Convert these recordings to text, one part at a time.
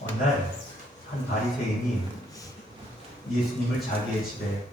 어느 날 한 바리새인이 예수님을 자기의 집에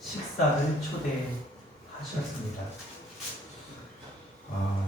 식사를 초대하셨습니다.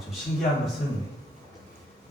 좀 신기한 것은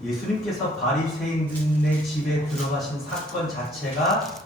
예수님께서 바리새인의 집에 들어가신 사건 자체가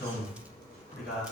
좀 우리가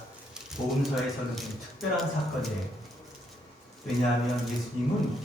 복음서에서는 좀 특별한 사건이에요. 왜냐하면 예수님은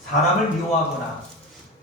사람을 미워하거나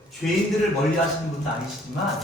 죄인들을 멀리하시는 분은 아니시지만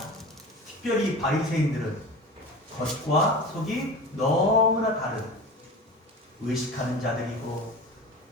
특별히 바리새인들은 겉과 속이 너무나 다른 의식하는 자들이고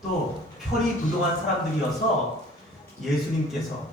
또 표리부동한 사람들이어서 예수님께서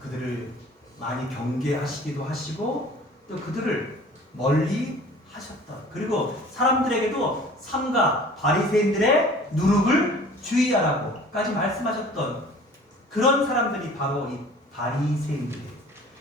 그들을 많이 경계하시기도 하시고 또 그들을 멀리 하셨다. 그리고 사람들에게도 삼가 바리새인들의 누룩을 주의하라고까지 말씀하셨던 그런 사람들이 바로 이 바리새인들이에요.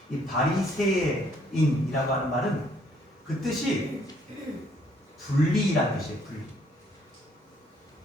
이 바리새인이라고 하는 말은 그 뜻이 분리라는 뜻이에요. 분리.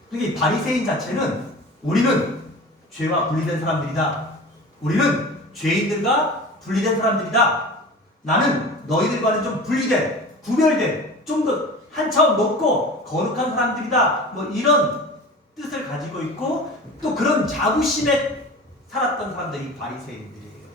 그러니까 이 바리새인 자체는 우리는 죄와 분리된 사람들이다. 우리는 죄인들과 분리된 사람들이다. 나는 너희들과는 좀 분리된, 구별된, 좀 더 한 차원 높고 거룩한 사람들이다. 뭐 이런 뜻을 가지고 있고 또 그런 자부심에 살았던 사람들이 바리새인들이에요.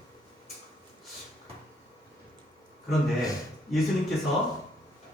그런데 예수님께서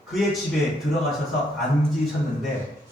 그의 집에 들어가셔서 앉으셨는데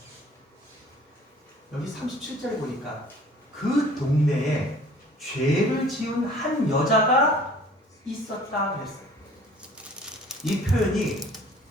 여기 37절에 보니까 그 동네에 죄를 지은 한 여자가 있었다 그랬어요. 이 표현이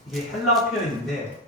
이게 헬라어 표현인데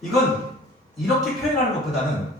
이건 이렇게 표현하는 것보다는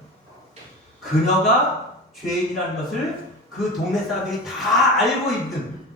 그녀가 죄인이라는 것을 그 동네 사람들이 다 알고 있는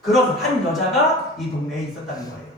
그런 한 여자가 이 동네에 있었다는 거예요.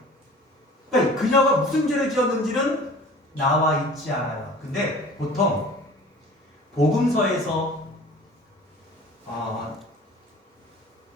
그러니까 그녀가 무슨 죄를 지었는지는 나와 있지 않아요. 근데 보통 복음서에서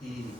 이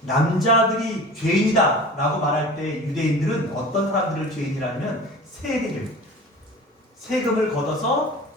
남자들이 죄인이다 라고 말할 때 유대인들은 어떤 사람들을 죄인이라면 세금을 걷어서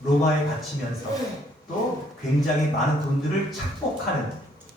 로마에 갇히면서 또 굉장히 많은 돈들을 착복하는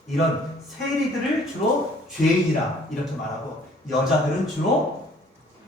이런 세리들을 주로 죄인이라 이렇게 말하고 여자들은 주로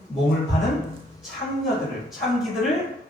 몸을 파는 창기들을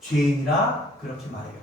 죄인이라 그렇게 말해요.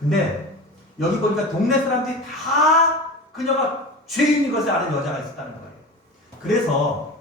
근데 여기 보니까 동네 사람들이 다 그녀가 죄인인 것을 아는 여자가 있었다는 거예요. 그래서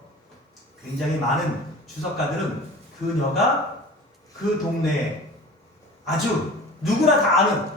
굉장히 많은 주석가들은 그녀가 그 동네에 아주 누구나 다 아는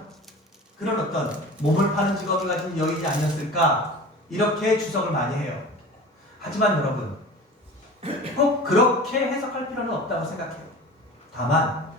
그런 어떤 몸을 파는 직업을 가진 여인이 아니었을까 이렇게 주석을 많이 해요. 하지만 여러분 꼭 그렇게 해석할 필요는 없다고 생각해요. 다만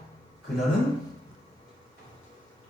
그녀는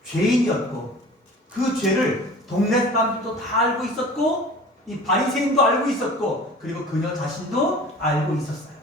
죄인이었고 그 죄를 동네 사람들도 다 알고 있었고 이 바리새인도 알고 있었고 그리고 그녀 자신도 알고 있었어요.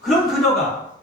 그럼 그녀가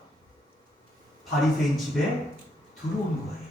바리새인 집에 들어온 거예요.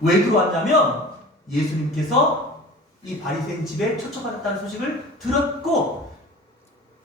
왜 들어왔냐면 예수님께서 이 바리새인 집에 초청받았다는 소식을 들었고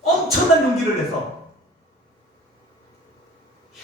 엄청난 용기를 내서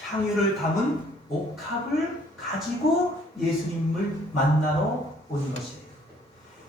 향유를 담은 옥합을 가지고 예수님을 만나러 온 것이에요.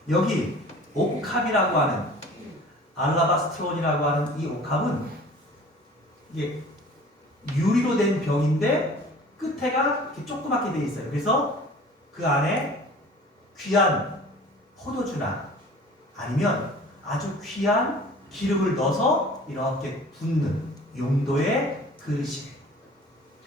여기 옥합이라고 하는 알라바스트론이라고 하는 이 옥합은 이게 유리로 된 병인데 끝에가 이렇게 조그맣게 되어 있어요. 그래서 그 안에 귀한 포도주나 아니면 아주 귀한 기름을 넣어서 이렇게 붓는 용도의 그릇이에요.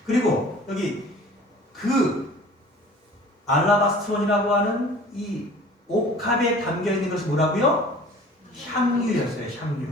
그리고 여기 그 알라바스트론이라고 하는 이 옥합에 담겨있는 것이 뭐라고요? 향유였어요. 향유.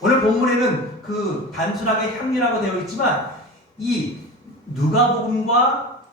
오늘 본문에는 그 단순하게 향유라고 되어 있지만 이 누가복음과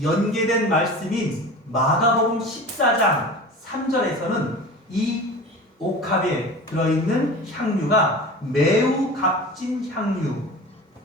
연계된 말씀인 마가복음 14장 3절에서는 이 옥합에 들어있는 향유가 매우 값진 향유,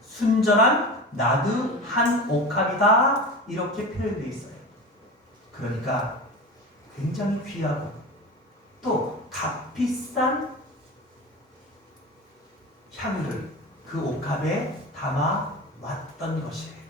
순전한 나드한 옥합이다 이렇게 표현되어 있어요. 그러니까 굉장히 귀하고 또 값비싼 향유를 그 옥합에 담아 왔던 것이에요.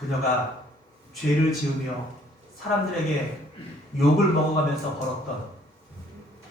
그녀가 죄를 지으며 사람들에게 욕을 먹어가면서 벌었던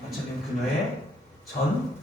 어쩌면 그녀의 전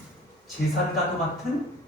재산과도 같은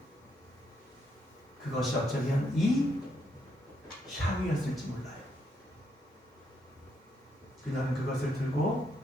그것이 어쩌면 이 향유였을지 몰라요. 그녀는 그것을 들고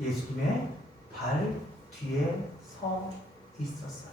예수님의 발 뒤에 서 있었어요.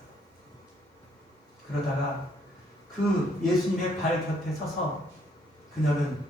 그러다가 그 예수님의 발 곁에 서서 그녀는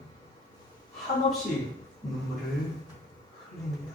한없이 눈물을 흘립니다.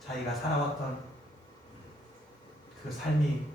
자기가 살아왔던 그 삶이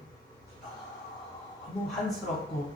너무 한스럽고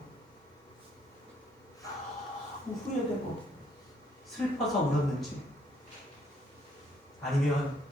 너무 후회되고 슬퍼서 울었는지, 아니면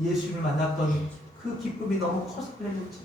예수님을 만났던 그 기쁨이 너무 커서 그랬는지,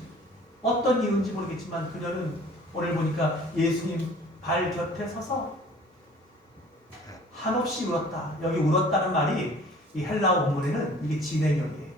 어떤 이유인지 모르겠지만 그녀는 오늘 보니까 예수님 발 곁에 서서 한없이 울었다. 여기 울었다는 말이 이 헬라어 원문에는 이게 진행형이에요.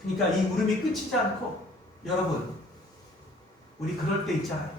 그러니까 이 울음이 끝이지 않고, 여러분, 우리 그럴 때 있잖아요.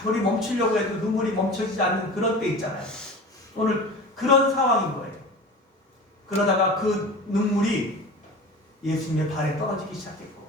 아무리 멈추려고 해도 눈물이 멈춰지지 않는 그런 때 있잖아요. 오늘 그런 상황인 거예요. 그러다가 그 눈물이 예수님의 발에 떨어지기 시작했고,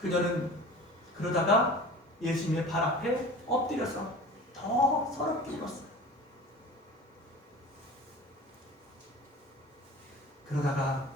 그녀는 그러다가 예수님의 발 앞에 엎드려서 더 서럽게 울었어요. 그러다가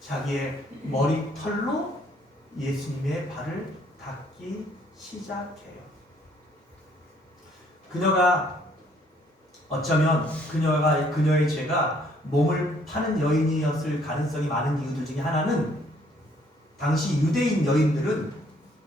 자기의 머리털로 예수님의 발을 닦기 시작해요. 그녀가 어쩌면 그녀의 죄가 몸을 파는 여인이었을 가능성이 많은 이유들 중에 하나는, 당시 유대인 여인들은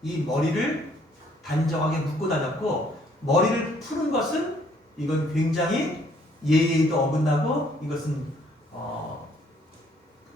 이 머리를 단정하게 묶고 다녔고, 머리를 푸는 것은 이건 굉장히 예의도 어긋나고 이것은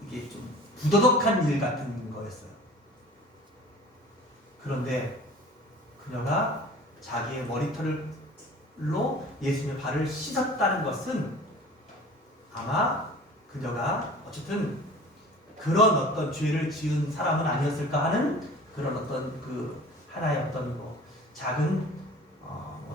이게 좀 부도덕한 일 같은 거였어요. 그런데 그녀가 자기의 머리털로 예수님의 발을 씻었다는 것은 아마 그녀가 어쨌든 그런 어떤 죄를 지은 사람은 아니었을까 하는 그런 어떤 그 하나의 어떤 작은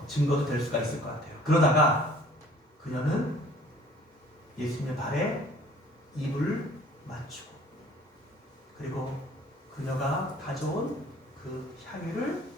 증거도 될 수가 있을 것 같아요. 그러다가 그녀는 예수님의 발에 입을 맞추고, 그리고 그녀가 가져온 그 향유를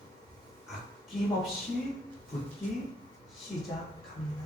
아낌없이 붓기 시작합니다.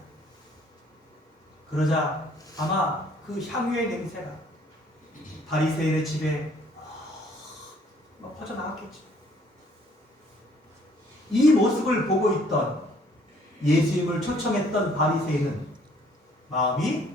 그러자 아마 그 향유의 냄새가 바리새인의 집에 막 퍼져나갔겠죠. 이 모습을 보고 있던 예수님을 초청했던 바리새인은 마음이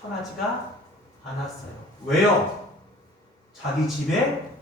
편하지가 않았어요. 왜요? 자기 집에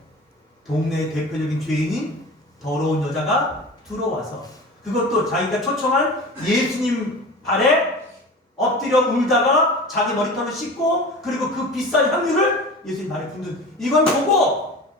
동네 대표적인 죄인인 더러운 여자가 들어와서, 그것도 자기가 초청한 예수님 발에 엎드려 울다가 자기 머리털을 씻고, 그리고 그 비싼 향유를 예수님 발에 붓는 이걸 보고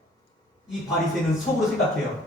이 바리새인은 속으로 생각해요.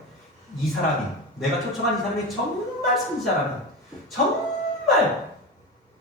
이 사람이, 내가 초청한 이 사람이 정말 선지자라면, 정말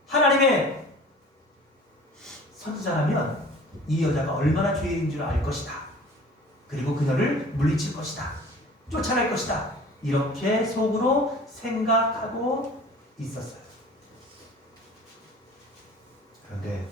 하나님의 선지자라면 이 여자가 얼마나 죄인인 줄 알 것이다. 그리고 그녀를 물리칠 것이다. 쫓아낼 것이다. 이렇게 속으로 생각하고 있었어요. 그런데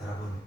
여러분,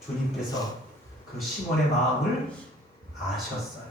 주님께서 그 시몬의 마음을 아셨어요.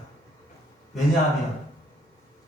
왜냐하면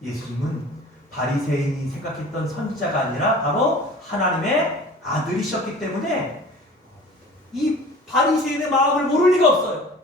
예수님은 바리새인이 생각했던 선지자가 아니라 바로 하나님의 아들이셨기 때문에 이 바리새인의 마음을 모를 리가 없어요.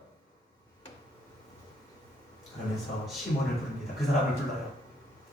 그러면서 시몬을 부릅니다. 그 사람을 불러요.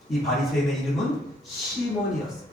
이 바리새인의 이름은 시몬이었어요.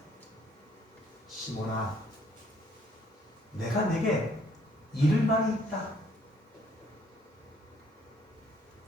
시몬아, 내가 내게 이를 말이 있다.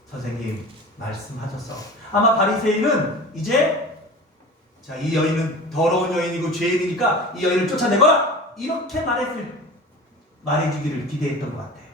선생님 말씀하셔서, 아마 바리새인은 이제 자, 이 여인은 더러운 여인이고 죄인이니까 이 여인을 쫓아내거라, 이렇게 말해주기를 기대했던 것 같아요.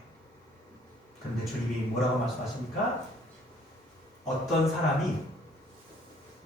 그런데 주님이 뭐라고 말씀하십니까? 어떤 사람이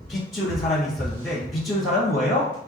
빚주는 사람이 있었는데, 빚주는 사람은 뭐예요?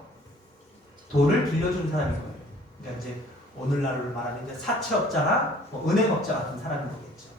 돈을 빌려주는 사람인 거예요. 그러니까 이제 오늘날로 말하면 이제 사채업자나 은행업자 같은 사람인 거겠죠.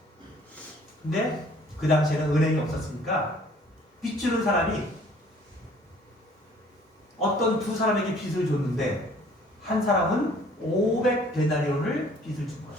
근데 그 당시에는 은행이 없었으니까 빚 주는 사람이 어떤 두 사람에게 빚을 줬는데 한 사람은 500데나리온을 빚을 준 거예요.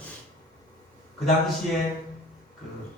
그 당시에 그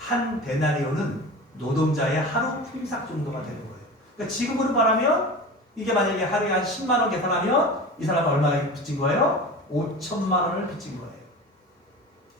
한 데나리온은 노동자의 하루 품삯 정도가 되는 거예요. 그러니까 지금으로 말하면 이게 만약에 하루에 한 10만 원 계산하면 이 사람은 얼마나 빚진 거예요? 5천만 원을 빚진 거예요.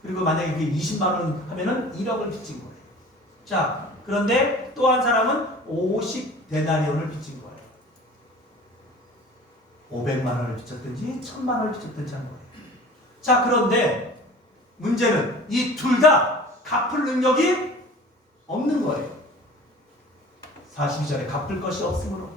그리고 만약에 그게 20만 원 하면은 1억을 빚진 거예요. 자, 그런데 또 한 사람은 50데나리온을 빚진 거예요. 500만 원을 빚졌든지 1000만 원을 빚졌든지 한 거예요. 자, 그런데 문제는 이 둘 다 갚을 능력이 없는 거예요. 42절에 갚을 것이 없으므로.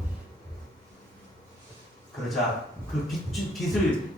그러자 그 빚을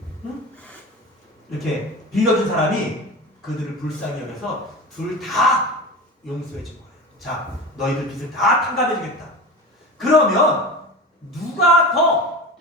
이렇게 빌려준 사람이 그들을 불쌍히 여겨서 둘 다 용서해 준 거예요. 자, 너희들 빚을 다 탕감해 주겠다. 그러면 누가 더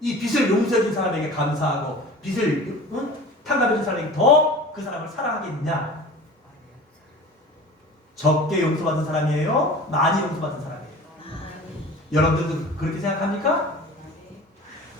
이 빚을 용서해 준 사람에게 감사하고 빚을 탕감해 준 사람에게 더 그 사람을 사랑하겠느냐? 적게 용서받은 사람이에요? 많이 용서받은 사람이에요? 여러분들도 그렇게 생각합니까?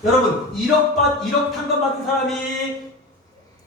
여러분 1억 탕감받은 사람이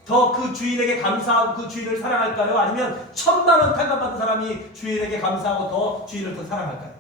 더 그 주인에게 감사하고 그 주인을 사랑할까요? 아니면 1000만 원 탕감받은 사람이 주인에게 감사하고 더 주인을 더 사랑할까요?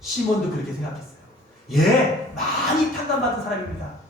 시몬도 그렇게 생각했어요. 예, 많이 탕감받은 사람입니다.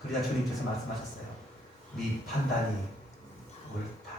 그러자 주님께서 말씀하셨어요. 네 판단이 옳다.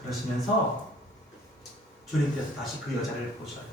그러시면서 주님께서 다시 그 여자를 보셔요.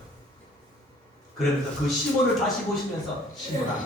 그러면서 그 시몬을 다시 보시면서 시몬아,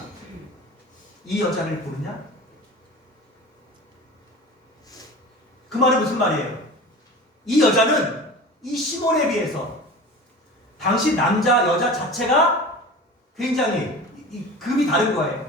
이 여자를 보느냐? 그 말이 무슨 말이에요? 이 여자는 이 시몬에 비해서 당시 남자 여자 자체가 굉장히 급이 다른 거예요.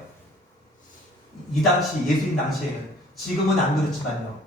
이 당시 예수님 당시에는, 지금은 안 그렇지만요.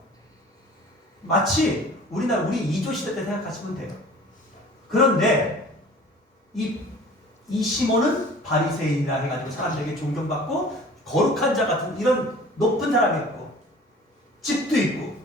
마치 우리 2조 시대 때 생각하시면 돼요. 그런데 이 시몬은 바리새인이라 해가지고 사람들에게 존경받고 거룩한 자 같은 이런 높은 사람이었고 집도 있고,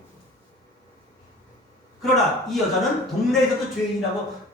그러나 이 여자는 동네에서도 죄인이라고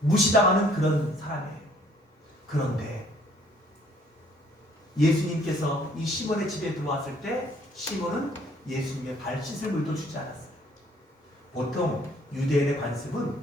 무시당하는 그런 사람이에요. 그런데 예수님께서 이 시몬의 집에 들어왔을 때 시몬은 예수님의 발 씻을 물도 주지 않았어요. 보통 유대인의 관습은,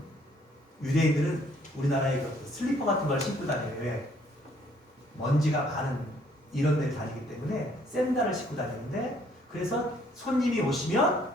유대인들은 우리나라의 그 슬리퍼 같은 걸 신고 다녀요. 왜? 먼지가 많은 이런 데를 다니기 때문에 샌들을 신고 다니는데, 그래서 손님이 오시면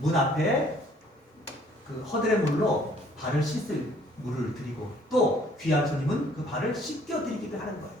문 앞에 그 허들의 물로 발을 씻을 물을 드리고, 또 귀한 손님은 그 발을 씻겨 드리기도 하는 거예요.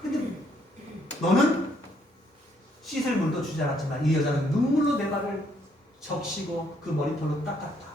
근데 너는 씻을 물도 주지 않았지만 이 여자는 눈물로 내 발을 적시고 그 머리털로 닦았다.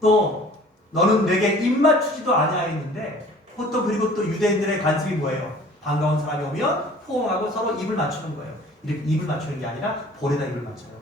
또 너는 내게 입 맞추지도 아니하였는데, 보통 그리고 또 유대인들의 관습이 뭐예요? 반가운 사람이 오면 포옹하고 서로 입을 맞추는 거예요. 이렇게 입을 맞추는 게 아니라 볼에다 입을 맞춰요.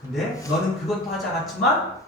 근데 너는 그것도 하지 않았지만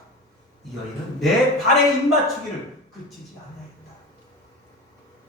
이 여인은 내 발에 입 맞추기를 그치지 아니하였다.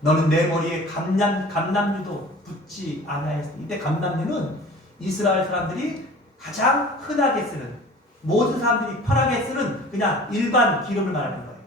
너는 내 머리에 감람류도 붙지 아니하였다. 이때 감람류는 이스라엘 사람들이 가장 흔하게 쓰는, 모든 사람들이 편하게 쓰는 그냥 일반 기름을 말하는 거예요.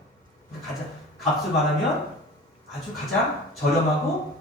가장 값을 말하면 아주 가장 저렴하고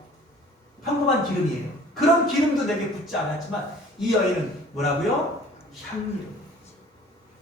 평범한 기름이에요. 그런 기름도 내게 붙지 않았지만 이 여인은 뭐라고요? 향기름.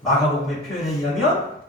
마가복음의 표현에 의하면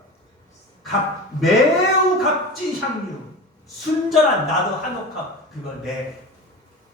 매우 값진 향유, 순전한 나도 한옥합, 그걸 내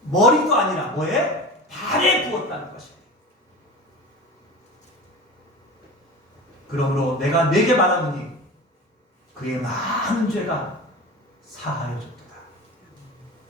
머리도 아니라 뭐에? 발에 부었다는 것이에요. 그러므로 내가 네게 말하노니 그의 많은 죄가 사하여 줬도다.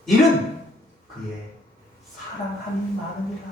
이는 그의 사랑함이 많으니라.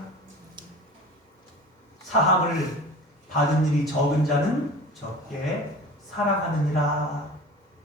사함을 받은 일이 적은 자는 적게 사랑하느니라.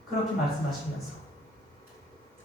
그렇게 말씀하시면서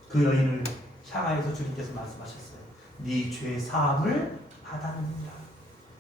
그 여인을 향하여서 주님께서 말씀하셨어요. 네 죄의 사함을 받았느니라.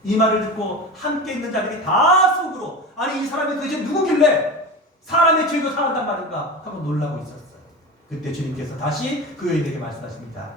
이 말을 듣고 함께 있는 자들이 다 속으로, 아니 이 사람이 도대체 누구길래 사람의 죄도 사한단 말인가 하고 놀라고 있었어요. 그때 주님께서 다시 그 여인에게 말씀하십니다.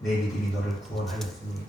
내 믿음이 너를 구원하였으니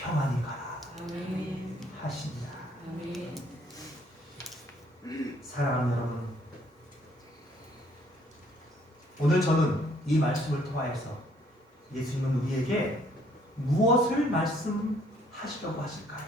평안히 가라 아멘. 하시니라. 아멘. 사랑하는 여러분, 오늘 저는 이 말씀을 통하여서 예수님은 우리에게 무엇을 말씀하시려고 하실까요?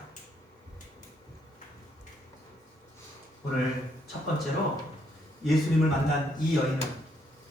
오늘 첫 번째로 예수님을 만난 이 여인은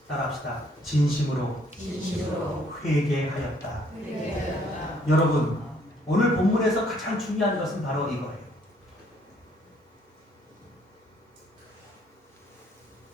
따라합시다. 진심으로 진심으로 회개하였다. 회개하였다. 여러분, 오늘 본문에서 가장 중요한 것은 바로 이거예요.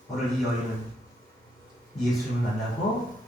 오늘 이 여인은 예수님을 만나고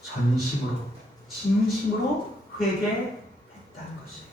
전심으로, 진심으로 회개했다는 것이에요.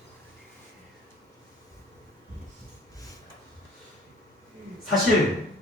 사실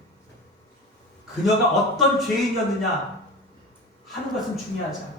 그녀가 어떤 죄인이었느냐 하는 것은 중요하지 않아요.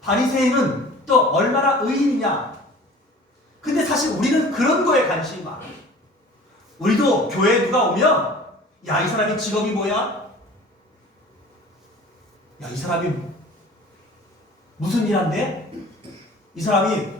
바리새인은 또 얼마나 의인이냐. 근데 사실 우리는 그런 거에 관심이 많아요. 우리도 교회에 누가 오면 야, 이 사람이 직업이 뭐야? 야, 이 사람이 무슨 일 한대? 이 사람이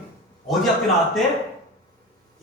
어디 학교 나왔대?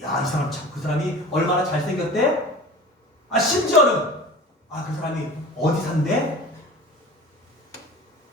야, 이 사람 참, 그 사람이 얼마나 잘생겼대? 아, 심지어는 아, 그 사람이 어디 산대?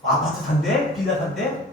아파트 산대? 빌라 산대?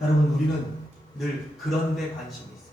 여러분, 우리는 늘 그런 데 관심이 있어요.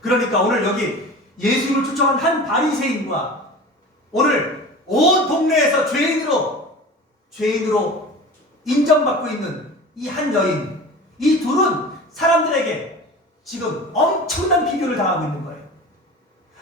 그러니까 오늘 여기 예수님을 쫓아간 한 바리새인과 오늘 온 동네에서 죄인으로 인정받고 있는 이 한 여인, 이 둘은 사람들에게 지금 엄청난 비교를 당하고 있는 거예요.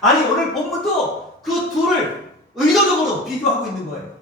아니, 오늘 본문도 그 둘을 의도적으로 비교하고 있는 거예요.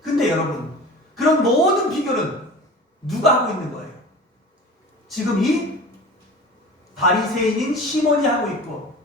근데 여러분, 그런 모든 비교는 누가 하고 있는 거예요? 지금 이 바리새인인 시몬이 하고 있고,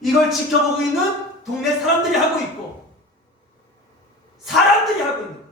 이걸 지켜보고 있는 동네 사람들이 하고 있고, 사람들이 하고 있는 거예요.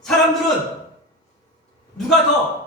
사람들은 누가 더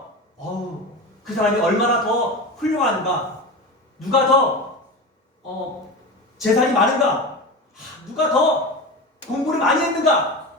그 사람이 얼마나 더 훌륭한가, 누가 더 재산이 많은가, 누가 더 공부를 많이 했는가,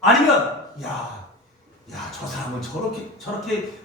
아니면 야, 저 사람은 저렇게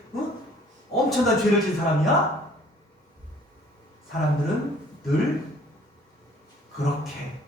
엄청난 죄를 진 사람이야? 사람들은 늘 그렇게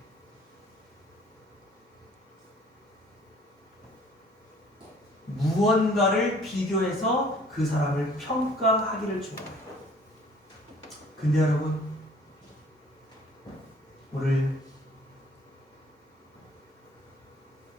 무언가를 비교해서 그 사람을 평가하기를 좋아해요. 근데 여러분, 오늘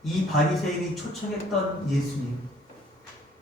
이 바리새인이 초청했던 예수님,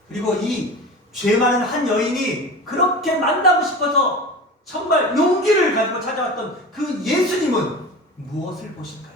그리고 이 죄 많은 한 여인이 그렇게 만나고 싶어서 정말 용기를 가지고 찾아왔던 그 예수님은 무엇을 보실까요?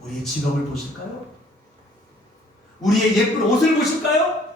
우리의 직업을 보실까요? 우리의 예쁜 옷을 보실까요?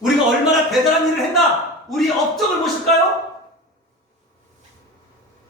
우리가 얼마나 대단한 일을 했나? 우리의 업적을 보실까요?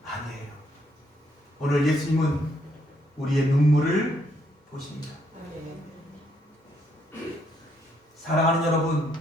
아니에요. 오늘 예수님은 우리의 눈물을 보십니다. 사랑하는 여러분,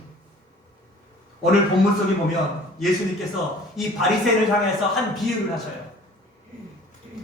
오늘 본문 속에 보면 예수님께서 이 바리새인을 향해서 한 비유를 하셔요.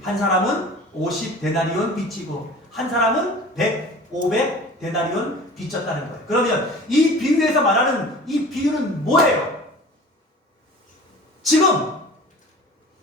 한 사람은 50데나리온 빚지고 한 사람은 500데나리온 빚졌다는 거예요. 그러면 이 비유에서 말하는 이 비유는 뭐예요? 지금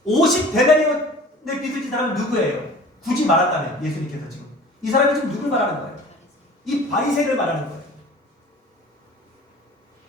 50데나리온의 빚을 진 사람은 누구예요? 굳이 말한다면 예수님께서 지금 이 사람이 지금 누굴 말하는 거예요? 이 바리새인을 말하는 거예요.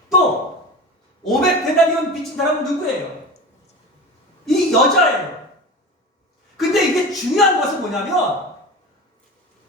또 500데나리온 빚진 사람은 누구예요? 이 여자예요. 근데 이게 중요한 것은 뭐냐면,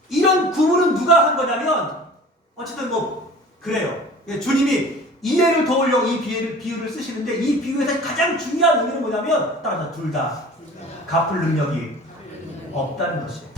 이런 구분은 누가 한 거냐면, 어쨌든 그래요. 주님이 이해를 도우려고 이 비유를 쓰시는데, 이 비유에서 가장 중요한 의미는 뭐냐면, 따라서 둘 다 갚을 능력이 없다는 것이에요.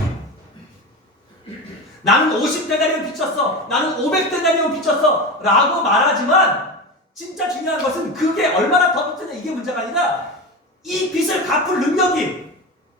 나는 50데나리온 빚졌어, 나는 500데나리온 빚졌어 라고 말하지만, 진짜 중요한 것은 그게 얼마나 더 빚졌냐, 이게 문제가 아니라 이 빚을 갚을 능력이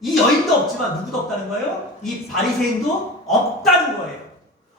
이 여인도 없지만 누구도 없다는 거예요? 이 바리새인도 없다는 거예요.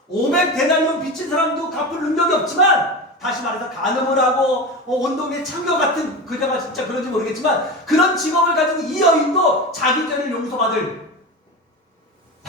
500데나리온 빚진 사람도 갚을 능력이 없지만, 다시 말해서 간음을 하고 온 동네 창녀 같은, 그녀가 진짜 그런지 모르겠지만 그런 직업을 가진 이 여인도 자기 죄를 용서받을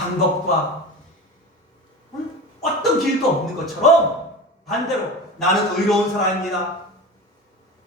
방법과 어떤 길도 없는 것처럼 반대로 나는 의로운 사람입니다.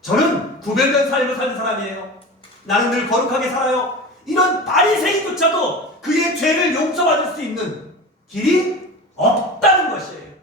저는 구별된 삶을 사는 사람이에요. 나는 늘 거룩하게 살아요. 이런 바리새인조차도 그의 죄를 용서받을 수 있는 길이 없다는 것이에요.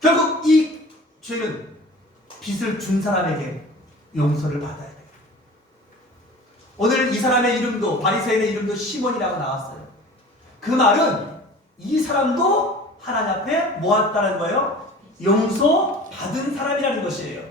결국 이 죄는 빚을 준 사람에게 용서를 받아야 돼요. 오늘 이 사람의 이름도 바리새인의 이름도 시몬이라고 나왔어요. 그 말은 이 사람도 하나님 앞에 모았다는 거예요. 용서받은 사람이라는 것이에요.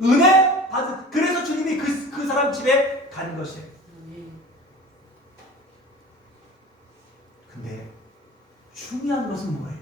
은혜 받은. 그래서 주님이 그 사람 집에 간 것이에요. 근데 중요한 것은 뭐예요?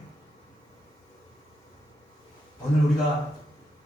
오늘 우리가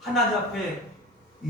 하나님 앞에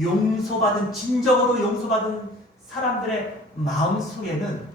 용서받은, 진정으로 용서받은 사람들의 마음 속에는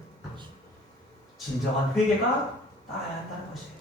진정한 회개가 따라야 한다는 것이에요.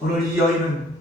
오늘 이 여인은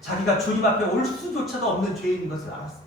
자기가 주님 앞에 올 수조차도 없는 죄인인 것을 알았어요.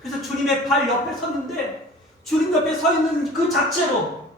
그래서 주님의 발 옆에 섰는데 주님 옆에 서 있는 그 자체로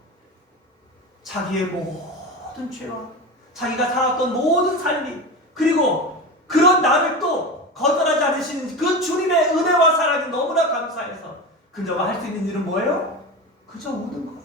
자기의 모든 죄와 자기가 살았던 모든 삶이, 그리고 그런 나를 또 거절하지 않으시는 그 주님의 은혜와 사랑이 너무나 감사해서 그녀가 할 수 있는 일은 뭐예요? 그저 우는 거예요.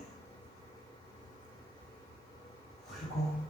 울고,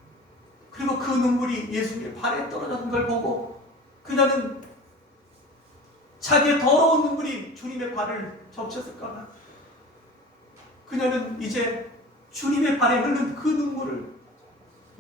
그리고 그 눈물이 예수님의 발에 떨어졌는 걸 보고 그녀는 자기의 더러운 눈물이 주님의 발을 적셨을까봐 그녀는 이제 주님의 발에 흐른 그 눈물을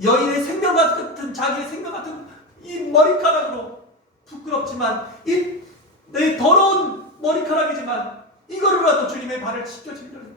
여인의 생명 같은, 자기의 생명 같은 이 머리카락으로, 부끄럽지만 이 내 더러운 머리카락이지만 이거로라도 주님의 발을 씻겨주려는,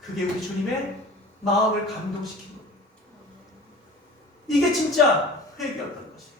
그게 우리 주님의 마음을 감동시킨 거예요. 이게 진짜 회개였던 것이에요.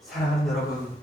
사랑하는 여러분,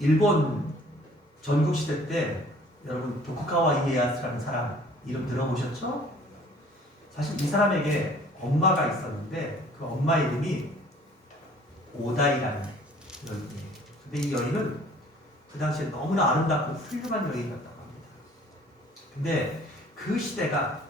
일본 전국시대 때 여러분 도쿠가와 이에야스라는 사람 이름 들어보셨죠? 사실 이 사람에게 엄마가 있었는데 그 엄마 이름이 오다이라는 여인이에요. 근데 이 여인은 그 당시에 너무나 아름답고 훌륭한 여인이었다고 합니다. 근데 그 시대가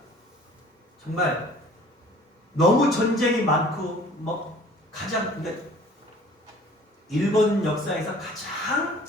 정말 너무 전쟁이 많고 가장, 그러니까 일본 역사에서 가장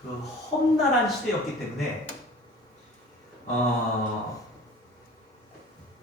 그 험난한 시대였기 때문에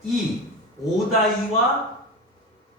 이 오다이와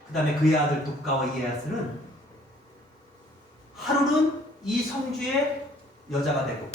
그 다음에 그의 아들 도쿠가와 이에야스는 하루는 이 성주의 여자가 되고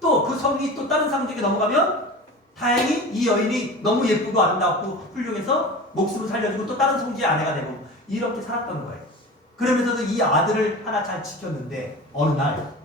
또 그 성이 또 다른 상주에게 넘어가면 다행히 이 여인이 너무 예쁘고 아름답고 훌륭해서 목숨을 살려주고 또 다른 성주의 아내가 되고 이렇게 살았던 거예요. 그러면서도 이 아들을 하나 잘 지켰는데 어느 날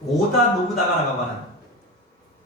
오다 노부나가라고 하는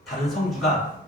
다른 성주가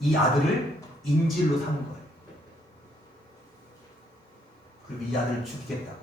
이 아들을 인질로 삼은 거예요. 그리고 이 아들을 죽이겠다고.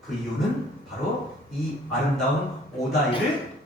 그 이유는 바로 이 아름다운 오다이를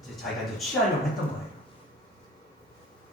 이제 자기가 이제 취하려고 했던 거예요.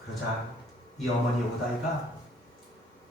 그러자 이 어머니 오다이가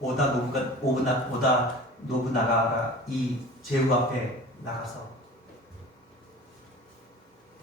오다 노부나가가 이 제후 앞에 나가서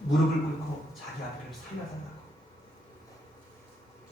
무릎을 꿇고 자기 아들을 살려달라고,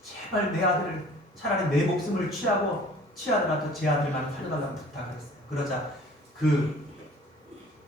제발 내 아들을, 차라리 내 목숨을 취하더라도 제 아들만 살려달라고 부탁을 했어요. 그러자 그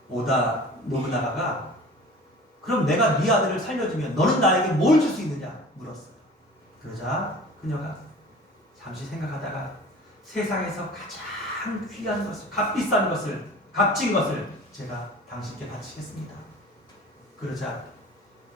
오다 노부나가가 그럼 내가 네 아들을 살려주면 너는 나에게 뭘 줄 수 있느냐 물었어요. 그러자 그녀가 잠시 생각하다가 세상에서 가장 귀한 것을, 값비싼 것을, 값진 것을 제가 당신께 바치겠습니다. 그러자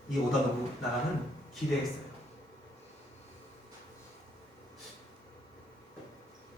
이 오다 노부나가는 기대했어요.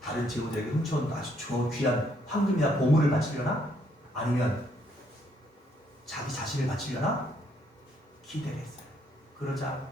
다른 제후들에게 훔쳐온 아주 좋은 귀한 황금이나 보물을 바치려나? 아니면 자기 자신을 바치려나? 기대를 했어요. 그러자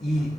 이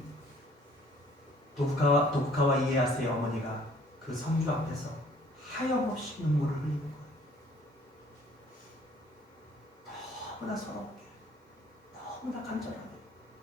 도쿠가와 이에야스의 어머니가 그 성주 앞에서 하염없이 눈물을 흘리는 거예요. 너무나 서럽게, 너무나 간절하게,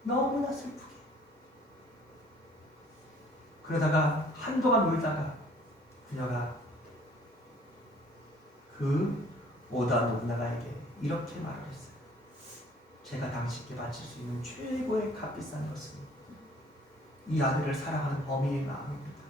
너무나 슬프게. 그러다가 한동안 울다가 그녀가 그 오다 노부나가에게 이렇게 말을 했어요. 제가 당신께 바칠 수 있는 최고의 값비싼 것은 이 아들을 사랑하는 어미의 마음입니다.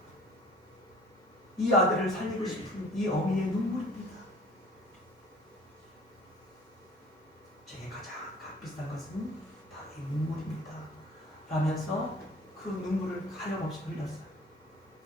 이 아들을 살리고 싶은 이 어미의 눈물입니다. 제게 가장 값비싼 것은 바로 이 눈물입니다. 라면서 그 눈물을 가염없이 흘렸어요.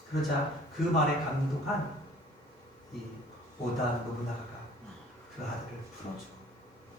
그러자 그 말에 감동한 이 오다 노부나가가 그 아들을 풀어주고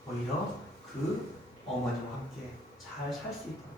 오히려 그 어머니와 함께 잘 살 수 있도록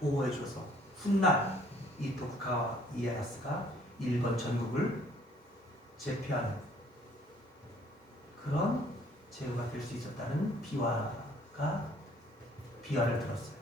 보호해줘서 훗날 이 도쿠가와 이에야스가 일본 전국을 제패하는 그런 제후가 될 수 있었다는 비화를 들었어요.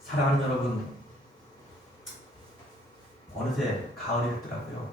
사랑하는 여러분, 어느새 가을이 됐더라고요.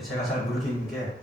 제가 잘 모르겠는 게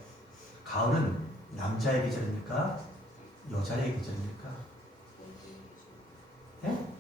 가을은 남자의 계절입니까? 여자의 계절입니까? 예? 그래요?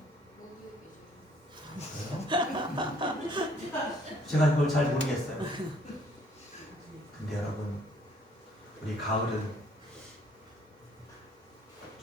제가 그걸 잘 모르겠어요. 근데 여러분, 우리 가을은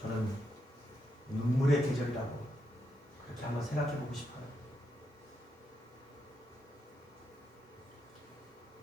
저는 눈물의 계절이라고 그렇게 한번 생각해 보고 싶어요.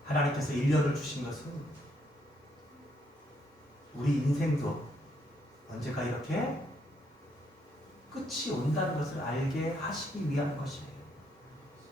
하나님께서 1년을 주신 것은 우리 인생도 언제가 이렇게 끝이 온다는 것을 알게 하시기 위한 것이에요.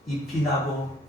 잎이 나고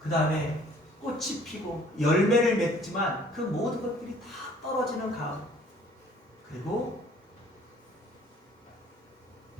그 다음에 꽃이 피고 열매를 맺지만 그 모든 것들이 다 떨어지는 가을, 그리고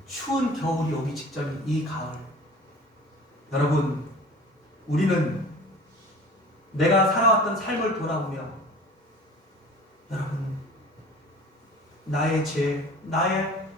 추운 겨울이 오기 직전인 이 가을. 여러분, 우리는 내가 살아왔던 삶을 돌아보며 여러분, 나의 죄, 나의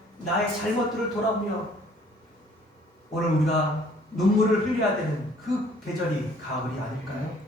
잘못들을 돌아보며 오늘 우리가 눈물을 흘려야 되는 그 계절이 가을이 아닐까요?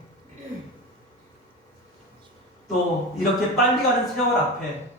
또 이렇게 빨리 가는 세월 앞에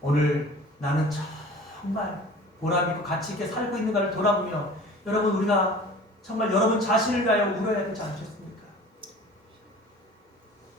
오늘 나는 정말 보람있고 가치 있게 살고 있는가를 돌아보며 여러분, 우리가 정말 여러분 자신을 위하여 울어야 되지 않겠습니까?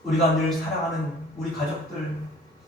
우리가 늘 사랑하는 우리 가족들,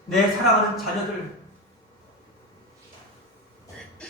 내 사랑하는 자녀들,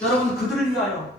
여러분 그들을 위하여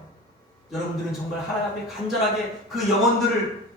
여러분들은 정말 하나님 앞에 간절하게 그 영혼들을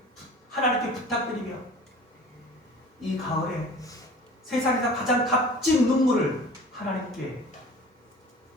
하나님께 부탁드리며 이 가을에 세상에서 가장 값진 눈물을 하나님께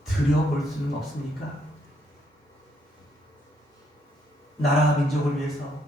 드려볼 수는 없습니까? 나라 민족을 위해서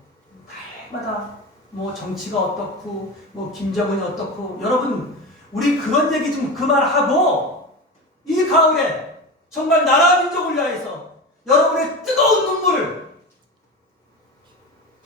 날마다 뭐 정치가 어떻고 뭐 김정은이 어떻고, 여러분 우리 그런 얘기 좀 그만하고 이 가을에 정말 나라 민족을 위하여서 여러분의 뜨거운 눈물을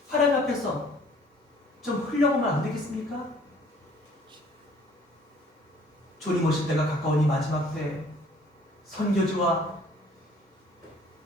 하나님 앞에서 좀 흘려보면 안 되겠습니까? 주님 오실 때가 가까우니 마지막 때 선교주와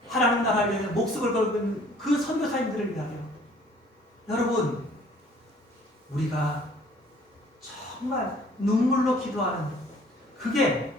하나님 나라를 위해 목숨을 걸고 있는 그 선교사님들을 위하여 여러분, 우리가 정말 눈물로 기도하는 그게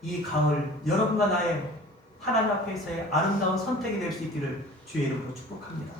이 가을 여러분과 나의 하나님 앞에서의 아름다운 선택이 될 수 있기를 주의 이름으로 축복합니다.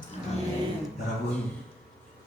여러분,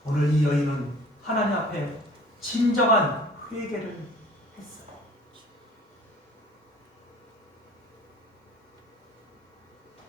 오늘 이 여인은 하나님 앞에 진정한 회개를 했어요.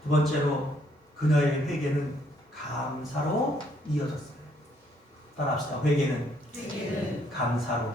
두 번째로 그녀의 회개는 감사로 이어졌어요. 따라합시다. 회개는 감사로.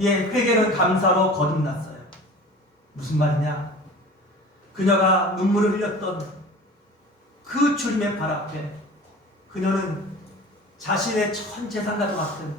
예, 회개는 감사로 거듭났어요. 무슨 말이냐? 그녀가 눈물을 흘렸던 그 주님의 발 앞에 그녀는 자신의 전 재산과도 같은,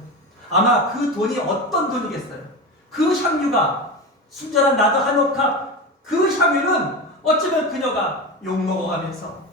아마 그 돈이 어떤 돈이겠어요? 그 향유가 순전한 나도 한옥합, 그 향유는 어쩌면 그녀가 욕먹어가면서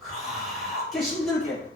그렇게 힘들게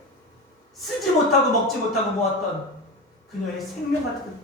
쓰지 못하고 먹지 못하고 모았던 그녀의 생명 같은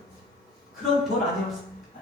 그런 돈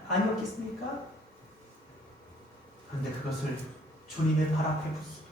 아니었겠습니까? 그런데 그것을 주님의 발 앞에 붓습니다.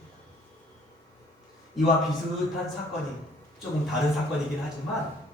이와 비슷한 사건이 조금 다른 사건이긴 하지만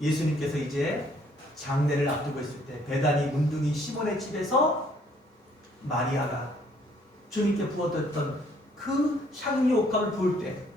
예수님께서 이제 장례를 앞두고 있을 때 베다니 문둥이 시몬의 집에서 마리아가 주님께 부어드렸던 그 향유 옥합을 부을 때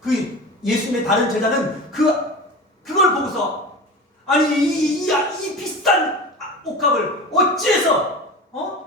그 예수님의 다른 제자는 그걸 보고서 아니 이 비싼 옥합을 어찌해서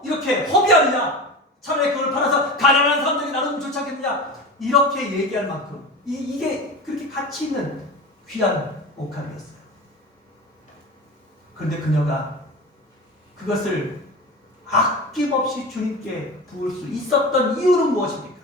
이렇게 허비하느냐, 차라리 그걸 팔아서 가난한 사람들에게 나누면 좋지 않겠느냐, 이렇게 얘기할 만큼 이게 그렇게 가치 있는 귀한 옥합이었어요. 그런데 그녀가 그것을 아낌없이 주님께 부을 수 있었던 이유는 무엇입니까?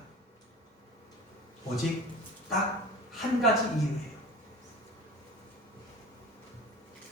오직 딱 한 가지 이유예요.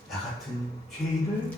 나 같은 죄인을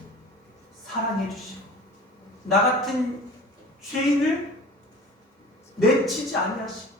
사랑해 주시고 나 같은 죄인을 내치지 아니하시고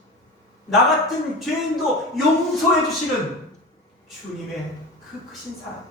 나 같은 죄인도 용서해 주시는 주님의 그 크신 사랑,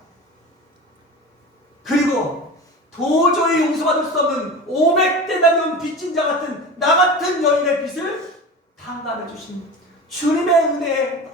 그리고 도저히 용서받을 수 없는 500데나리온 빚진 자 같은 나 같은 여인의 빚을 탕감해 주신 주님의 은혜에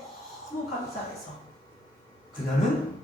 너무 감사해서 그녀는,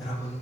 여러분,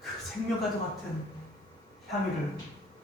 그 생명과도 같은 향유를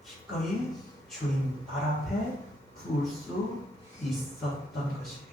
기꺼이 주님 발 앞에 부을 수 있었던 것이에요.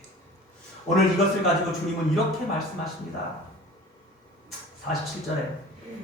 오늘 이것을 가지고 주님은 이렇게 말씀하십니다. 47절에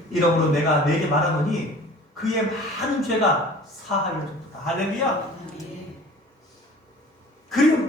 이러므로 내가 네게 말하노니 그의 많은 죄가 사하여졌다. 할렐루야.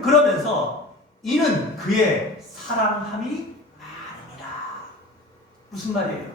그러면서 이는 그의 사랑함이 많음이라. 무슨 말이에요?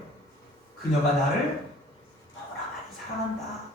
그녀가 나를 너무나 많이 사랑한다.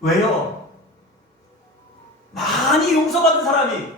왜요? 많이 용서받은 사람이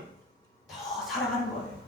더 사랑하는 거예요.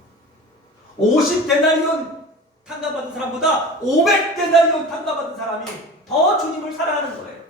50데나리온 탕감받은 사람보다 500데나리온 탕감받은 사람이 더 주님을 사랑하는 거예요.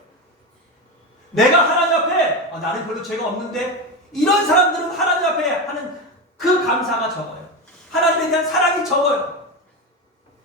내가 하나님 앞에 나는 별로 죄가 없는데, 이런 사람들은 하나님 앞에 하는 그 감사가 적어요. 하나님에 대한 사랑이 적어요.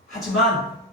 하지만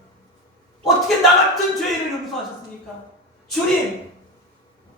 어떻게 나 같은 죄인을 용서하셨습니까? 주님,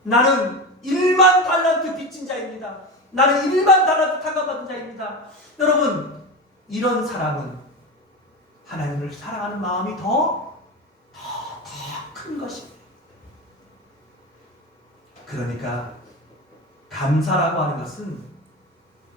나는 1만 달란트 빚진 자입니다. 나는 1만 달란트 탕감받은 자입니다. 여러분, 이런 사람은 하나님을 사랑하는 마음이 더 큰 것입니다. 그러니까 감사라고 하는 것은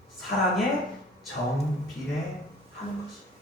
사랑에 정비례하는 것입니다.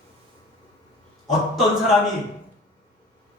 어떤 사람이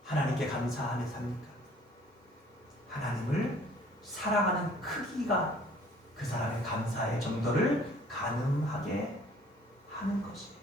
하나님께 감사하며 삽니까? 하나님을 사랑하는 크기가 그 사람의 감사의 정도를 가늠하게 하는 것이에요.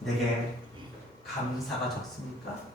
내게 감사가 적습니까?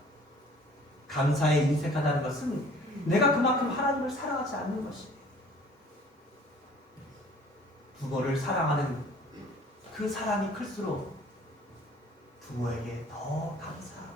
감사에 인색하다는 것은 내가 그만큼 하나님을 사랑하지 않는 것이에요. 부모를 사랑하는 그 사랑이 클수록 부모에게 더 감사하고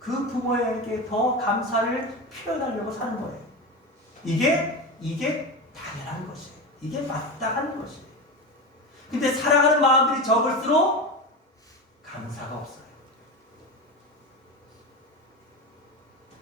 그 부모에게 더 감사를 표현하려고 사는 거예요. 이게 당연한 것이에요. 이게 마땅한 것이에요. 근데 사랑하는 마음들이 적을수록 감사가 없어요.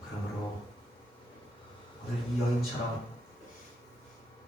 그러므로 오늘 이 여인처럼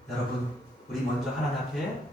여러분, 우리 먼저 하나님 앞에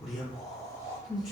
우리의 모든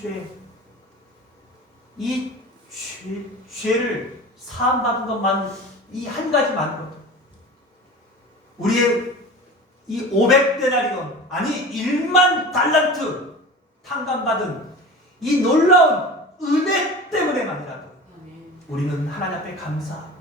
이 죄를 사함받은 것만, 이 한 가지만으로도 우리의 이 500데나리온, 아니 1만 달란트 탕감받은 이 놀라운 은혜 때문에만이라도 우리는 하나님 앞에 감사하고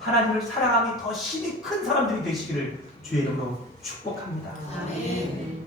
하나님을 사랑함이 더 힘이 큰 사람들이 되시기를 주의 이름으로 축복합니다. 아멘.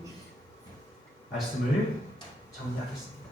말씀을 정리하겠습니다.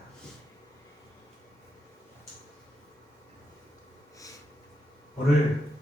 오늘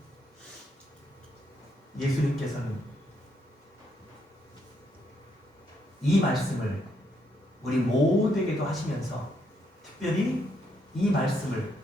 예수님께서는 이 말씀을 우리 모두에게도 하시면서 특별히 이 말씀을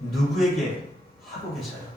누구에게 하고 계셔요?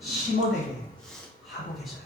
시몬에게 하고 계셔요.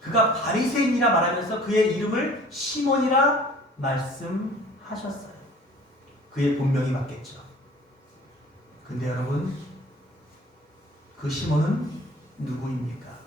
그가 바리새인이라 말하면서 그의 이름을 시몬이라 말씀하셨어요. 그의 본명이 맞겠죠. 근데 여러분, 그 시몬은 누구입니까?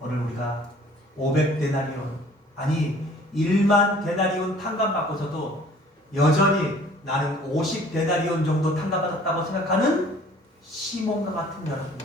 오늘 우리가 500데나리온, 아니 1만 데나리온 탕감받고서도 여전히 나는 50데나리온 정도 탕감받았다고 생각하는 시몬과 같은 여러분,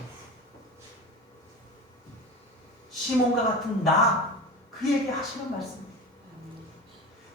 시몬과 같은 나 그에게 하시는 말씀입니다.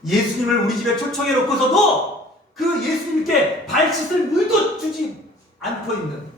예수님을 우리 집에 초청해 놓고서도 그 예수님께 발 씻을 물도 주지 않고 있는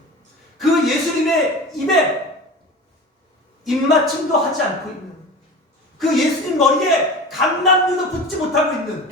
그 예수님의 입에 입맞춤도 하지 않고 있는 그 예수님 머리에 감람류도 붙지 못하고 있는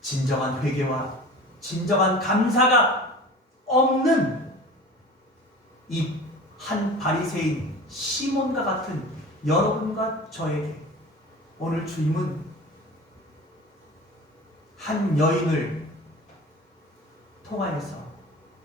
진정한 회개와 진정한 감사가 없는 이 한 바리새인 시몬과 같은 여러분과 저에게 오늘 주님은 한 여인을 통하여서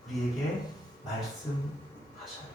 우리에게 말씀하셔요.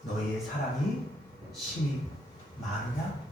너희의 사랑이 심히 많으냐?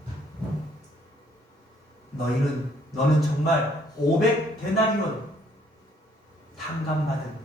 너는 정말 500데나리온 탕감받은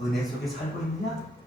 은혜 속에 살고 있느냐?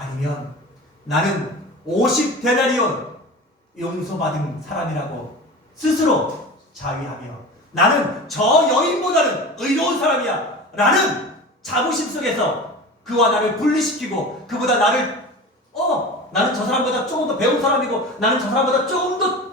아니면 나는 50데나리온 용서받은 사람이라고 스스로 자위하며 나는 저 여인보다는 의로운 사람이야 라는 자부심 속에서 그와 나를 분리시키고 그보다 나는 저 사람보다 조금 더 배운 사람이고 나는 저 사람보다 조금 더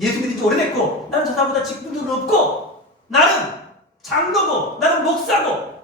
예수 믿은 지 오래됐고 나는 저 사람보다 직분도 높고 나는 장로고 나는 목사고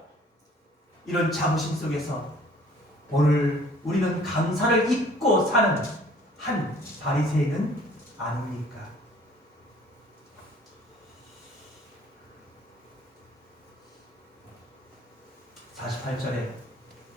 이런 자부심 속에서 오늘 우리는 감사를 잊고 사는 한 바리새인은 아닙니까? (48절에)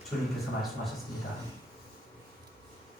주님께서 말씀하셨습니다.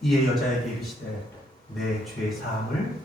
이에 여자에게 이르시되 내 죄 사함을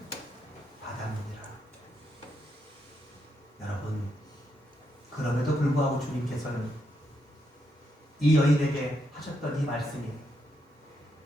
받았느니라. 여러분, 그럼에도 불구하고 주님께서는 이 여인에게 하셨던 이 말씀이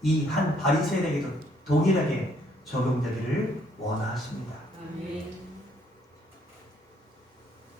이 한 바리새인에게도 동일하게 적용되기를 원하십니다. 아멘.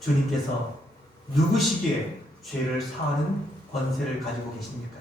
주님께서 누구시기에 죄를 사하는 권세를 가지고 계십니까?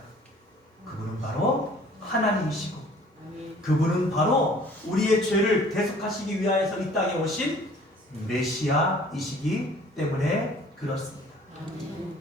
그분은 바로 하나님이시고 아멘. 그분은 바로 우리의 죄를 대속하시기 위하여서 이 땅에 오신 메시아이시기 때문에 그렇습니다. 아멘.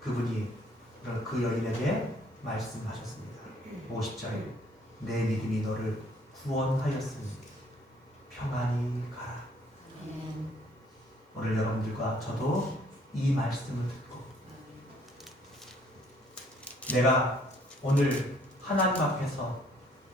그분이 그 여인에게 말씀하셨습니다. 50절에 내 믿음이 너를 구원하였으니 평안히 가라. 아멘. 오늘 여러분들과 저도 이 말씀을 듣고 내가 오늘 하나님 앞에서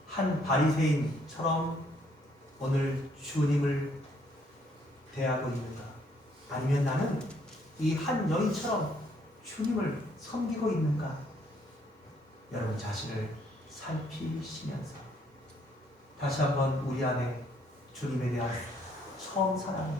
한 바리새인처럼 오늘 주님을 대하고 있는가? 아니면 나는 이 한 여인처럼 주님을 섬기고 있는가? 여러분 자신을 살피시면서 다시 한번 우리 안에 주님에 대한 처음 사랑,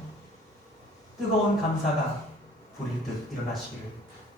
뜨거운 감사가 부릴 듯 일어나시기를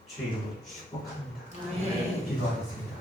주의 이름으로 축복합니다. 아멘. 기도하겠습니다.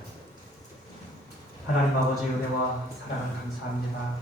하나님 아버지 은혜와 사랑을 감사합니다.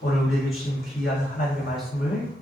오늘 우리에게 주신 귀한 하나님의 말씀을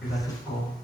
우리가 듣고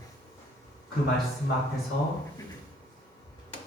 그 말씀 앞에서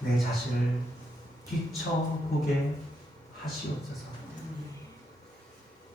내 자신을 비춰보게 하시옵소서.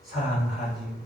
사랑하는 하나님,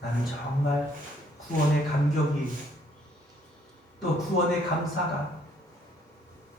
나는 정말 구원의 감격이 또 구원의 감사가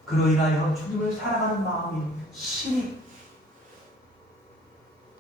그로 인하여 주님을 사랑하는 마음이 심히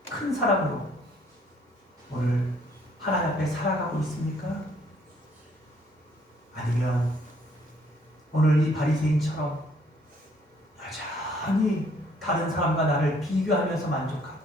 큰 사람으로 오늘 하나님 앞에 살아가고 있습니까? 아니면 오늘 이 바리새인처럼 여전히 다른 사람과 나를 비교하면서 만족하고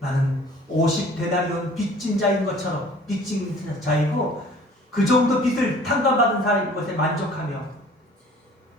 나는 50데나리온 빚진 자인 것처럼 빚진 자이고 그 정도 빚을 탕감받은 사람인 것에 만족하며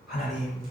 하나님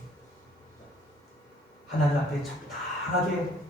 앞에 적당하게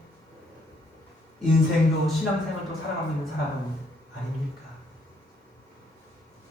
인생도 신앙생활도 살아가고 있는 사람은 아닙니까?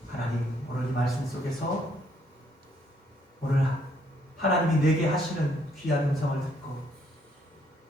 하나님, 오늘 이 말씀 속에서 오늘 하나님이 내게 하시는 귀한 음성을 듣고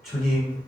주님,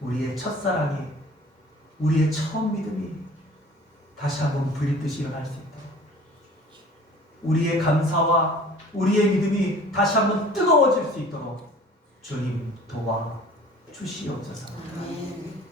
우리의 첫사랑이 우리의 처음 믿음이 다시 한번 불빛이 일어날 수 있도록 우리의 감사와 우리의 믿음이 다시 한번 뜨거워질 수 있도록 주님 도와주시옵소서. 아멘.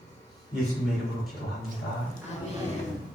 예수님의 이름으로 기도합니다. 아멘.